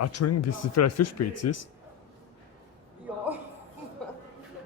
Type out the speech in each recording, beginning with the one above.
Ah, Entschuldigung, wisst ihr vielleicht für Spezies? Ja.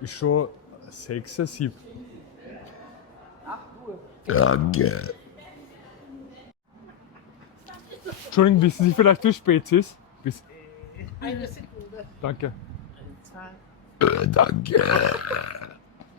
Ist schon 6, 7. 8 Uhr. Danke. Entschuldigung, wissen Sie vielleicht für Spezies? Eine Sekunde. Danke. 2. Danke.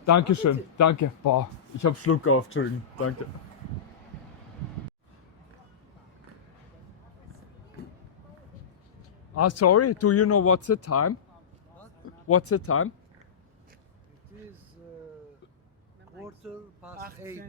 Dankeschön. Danke. Boah, ich hab Schluck auf, Entschuldigung. Danke. Ah, sorry, do you know what's the time? What's the time? It is quarter past 8.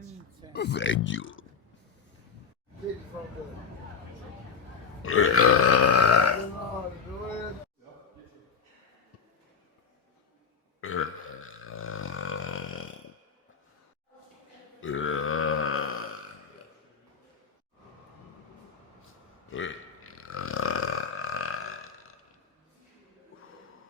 Thank you. Take from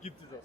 Gibt es das?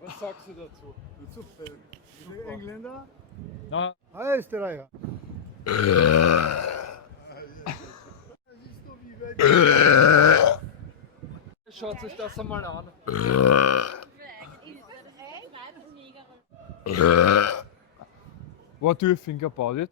Was sagst du dazu? Super. Engländer? Na, Österreicher. schaut sich das einmal an. What do you think about it?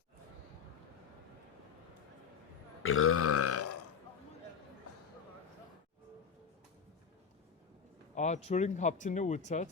Ah, Entschuldigung, habt ihr eine Uhrzeit?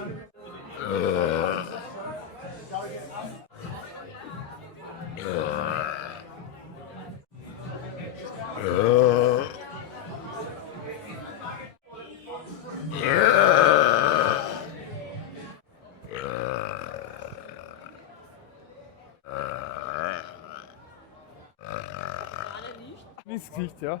Ins Gesicht, ja?